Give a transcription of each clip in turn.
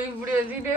இப்படி வச்சுட்டு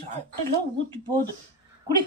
சட்டெல்லாம் ஊற்றி போகுது குடி.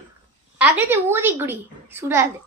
அது ஊதி குடி, சுடாது.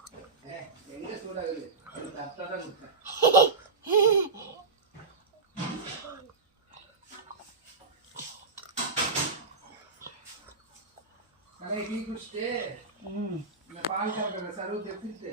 பால் கறக்கிற சர்வத்தை எடுத்துட்டு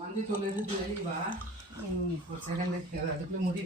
மஞ்சள் தூள் எடுத்து வெளிவா ஒரு செகண்ட் அதுக்குள்ள முடி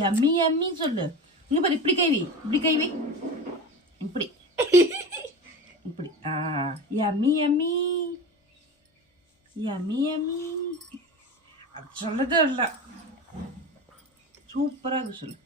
யம்மி யம்மி சொல்லு. இங்க பாரு, இப்படி கைவி, இப்படி கைவி, இப்படி இப்படி. யம்மி யம்மி யம்மி யம்மி அது சொல்லதே இல்லை. சூப்பராக இருக்கு சொல்லு.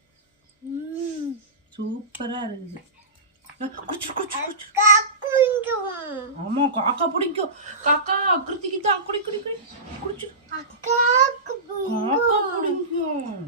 சூப்பராக இருக்குது. ஆமா, காக்கா பிடிக்கும். காக்கா கிருத்திக்கு தான் குடி குடி குடி குடிச்சு. காக்கா பிடிக்கும்.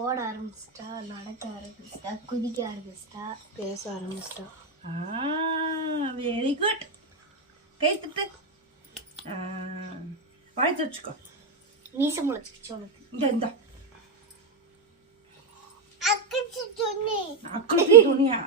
ஓட ஆரம்பிச்சிட்டா, நடக்க ஆரம்பிச்சிட்டா, குதிக்க ஆரம்பிச்சிட்டா, பேச ஆரம்பிச்சிட்டா. Very good. கை தட்டு. வாய் தச்சுக்கோ. மீச முளைச்சிக்கிச்சு உனக்கு. இந்த அக்கச்சி துணியா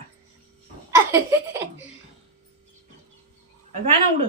அது வேணாம், விடு.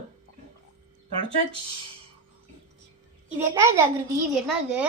தொடச்சாச்சு. இது என்னது அகிருதி? இது என்னது?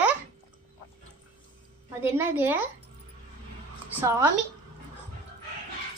அது என்னது? சாமி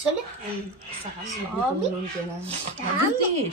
சொல்லு.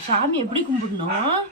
சாமி எப்படி கும்பிடணும்?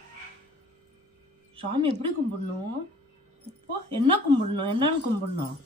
சாமி எப்படி கும்பிடணும்? இப்போ என்ன கும்பிடணும்? என்னன்னு கும்பிடணும்?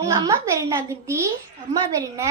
உங்க அம்மா பேர் என்ன அகிருதி? அம்மா பேர் என்ன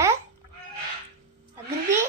அகிருதி?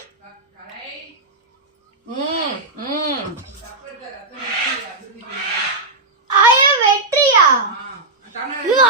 ஆயா வெற்றியா?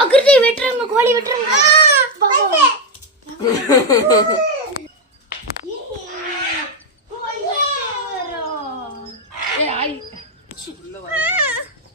அகிருதி வெட்டுறாங்க, கோழி வெட்டுறாங்க.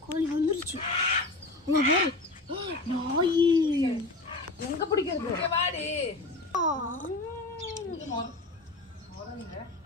கோழி வந்துருச்சு. நாயி எங்க பிடிக்கிறது?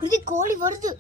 இது கோழி வருது.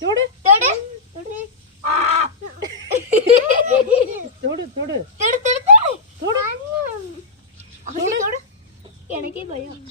தொடு தொடு தொடு தொடு தொடு தொடு. எனக்கே பயம்.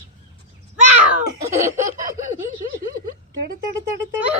தொடு தொடு தொடு தொடு தொடு.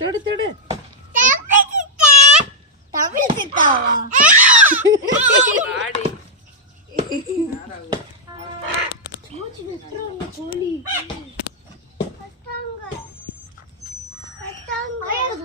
தொடு தொடு. தமிழ் சித்தாவா? கோழி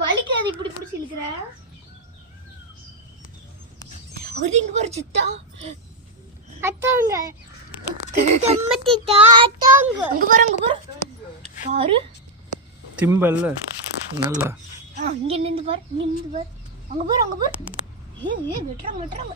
வலிக்காது. இப்படி பிடிச்சி இழுக்கிற அது இங்க பாரு சித்தா. அத்தாங்க அங்க பாரு, அங்க பாரு பாரு. திம்பல்ல நல்லா இங்க நின்று பாரு, இங்க நின்று பாரு. அங்க பாரு, அங்க பாரு. வெட்டுறாங்க வெட்டுறாங்க.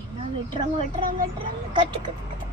என்ன வெட்டுறாங்க வெட்டுறாங்க வெட்டுறாங்க. கத்து கத்து கத்து.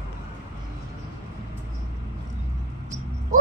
ஓ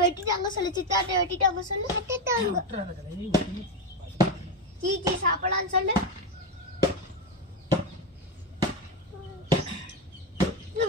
வெட்டிட்டாங்க சொல்லு. சித்தாட்டை வெட்டிட்டாங்க சொல்லு. சீச்சி சாப்பிடலான்னு சொல்லு.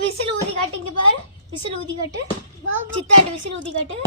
விசில் ஊதி காட்டுங்க பாரு. விசில் ஊதி காட்டு. சித்தாட்ட விசில் ஊதி காட்டு.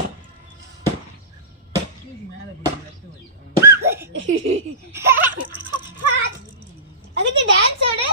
அதுக்கு டான்ஸ் ஆடு.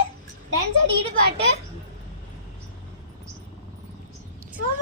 டான்ஸ் ஆடி ஈடுபாட்டு.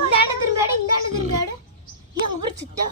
இந்தாண்ட திரும்பி ஆடு, இந்தாண்ட திரும்பி ஆடு. ஏன் ஒரு சித்தா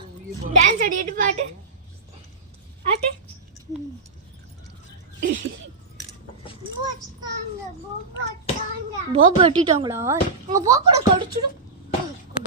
டான்ஸ் ஆடி ஈடுபாட்டு. ஆட்டு. போபோ வெட்டிட்டாங்களா? உங்க போப்போட கடிச்சிடும்.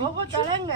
போபோ தலைங்க,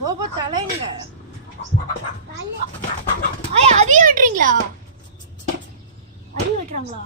போபோ தலைங்க. அதையும் வெட்டுறீங்களா? அதையும் வெட்டுறாங்களா?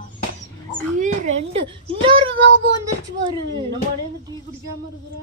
ரெண்டு இன்னொரு போபோ ஒரு இந்த மாதிரி இந்த டீ குடிக்காம இருக்கிற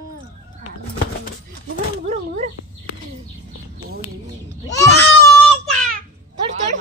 தொடு தொடு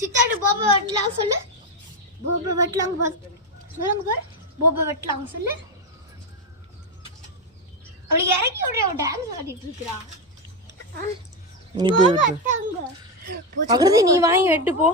சித்தாடு பாபா வெட்டலாம் சொல்லு. பாபா வெட்டலாங்க பாரு. சொல்லுங்க பாரு. பாபா வெட்டலாங்க சொல்லு. அப்படி இறக்கி விடுற டான்ஸ் ஆடிட்டு இருக்கா. நீ அகிருதி நீ வாங்கி வெட்டு போ.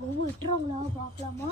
பாபா வெட்டுறாங்களா பார்க்கலாமா?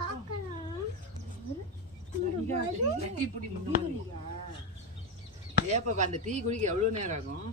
பார்க்கலாம். டீ பிடி முன்ன ஏப்பா அந்த டீ குடிக்க எவ்வளவு நேரம் ஆகும்?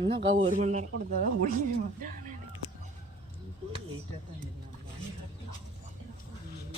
இன்னும் 1 மணி நேரம் கொடுத்தாதான் முடியும்.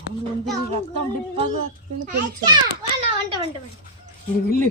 அவங்க வந்து ரத்தம் டிப்பாக இல்ல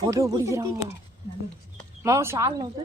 போட்டோ பிடிக்கிறாங்க. மாமா ஷால் நோக்கு.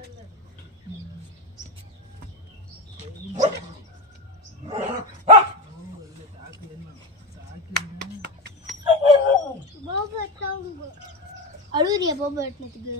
அழுவுறியா பாபா வெட்டினதுக்கு?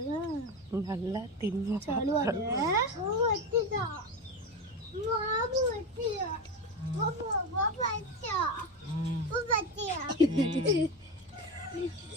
நல்லா தின்னு அழுவாரு.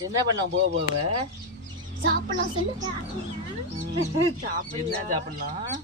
என்ன பண்ண போவ சாப்பிடலாம் சொல்லு. என்ன சாப்பிடலாம்?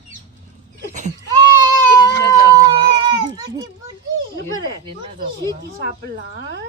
சீச்சி சாப்பிடலாம்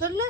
சொல்லு.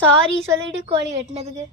சாரி சொல்லிட்டு கோழி வெட்டினதுக்கு.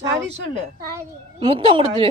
சாரி சொல்லு. முத்தம் கொடுத்துரு.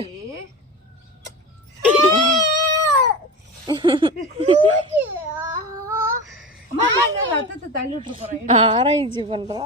ரத்தத்தை தள்ளி விட்டு போறேன். ஆராய்ச்சி பண்றா.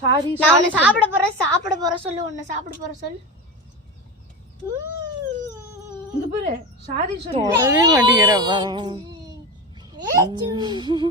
சாரி நான் உன்னை சாப்பிட போறேன் சொல்லு. உன்னை சாப்பிட போற சொல்லு. இங்க பாரு. சாரி சொல்லு. வரவே மாட்டேங்கறப்பா.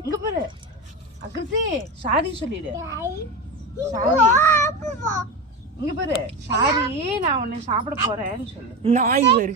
இங்க பாரு. அகிருதி சாரி சொல்லிடு. சாரி. இங்க பாரு. சாரி நான் உன்னை சாப்பிட போறேன்னு சொல்லு. நாய் வரு.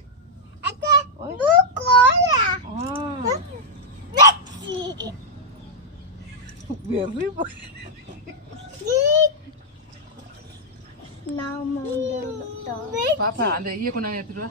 பாப்பா அந்த ஈய கொண்டாந்து எடுத்துட்டு வா.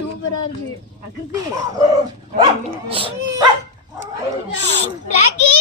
சூப்பரா இருக்கு. அகிருதி பிளாக்கி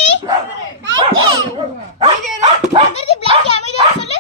அமைதியா சொல்லு.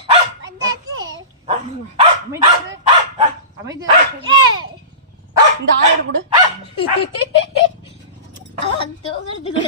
அமைதியா இந்த ஆயிரம் கொடு. தூங்குறது கூட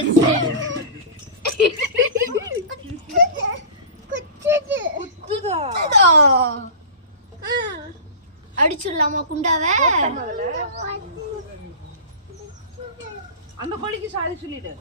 அடிச்சிடலாமா குண்டாவ? அந்த கோழிக்கு சாரி சொல்லிடு.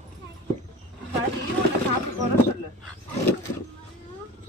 சாரி உன்னை சாப்பிட்டு போற சொல்லு.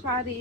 சாரி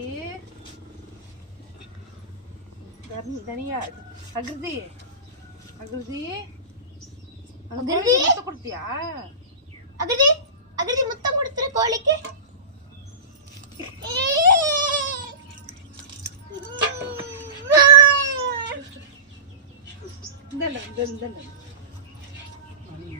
தனியா. அகிருதி அகிருதி முத்தம் கொடுத்தியா? அகிருதி முத்தம் கொடுத்துரு கோழிக்கு.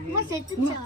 அம்மா செத்துச்சா?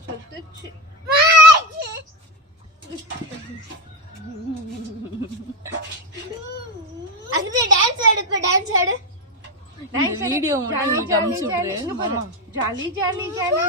செத்துச்சு. அகிருதி டான்ஸ் ஆடு. இப்ப டான்ஸ் ஆடு. Video jolly jolly jolly jolly jolly.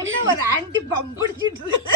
என்ன ஒரு ஆன்டி பம்ப் பிடிச்சிட்டு இருக்கு.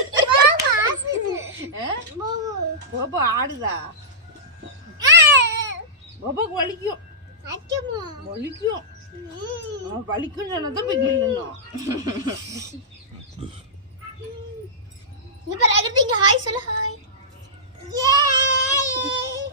பாபா ஆடுதா? பாபாக்கு வலிக்கும். வலிக்கும். வலிக்கும் சொன்னதான் போய் கிள்ளணும். இப்ப அகிருதி இங்க ஹாய் சொல்லு. ஹாய்.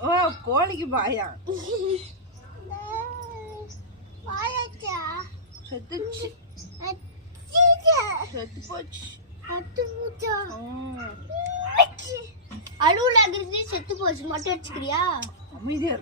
ஓ கோழிக்கு பாயா. செத்துச்சு. செத்து போச்சு. அழுவுல அகிருதி செத்து போச்சு. மொட்டை அடிச்சுக்கிறியா? அமைதியா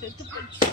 செத்து போச்சு.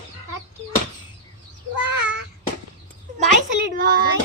பாய் சொல்லிடு பாய்.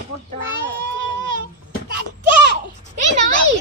ஏய் நாய்.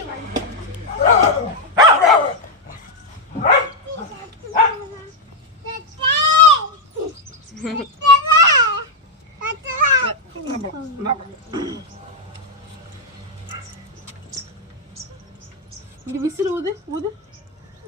இங்க விசில் ஊது ஊது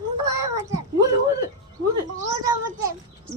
ஊது ஊது ஊது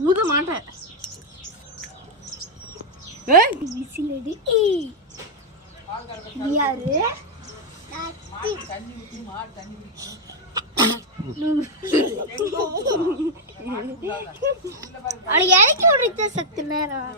ஊத மாட்டேன். ஏய் விசில் அடி. யாரு அவளை இறக்கி விடுறது சத்து நேரம்.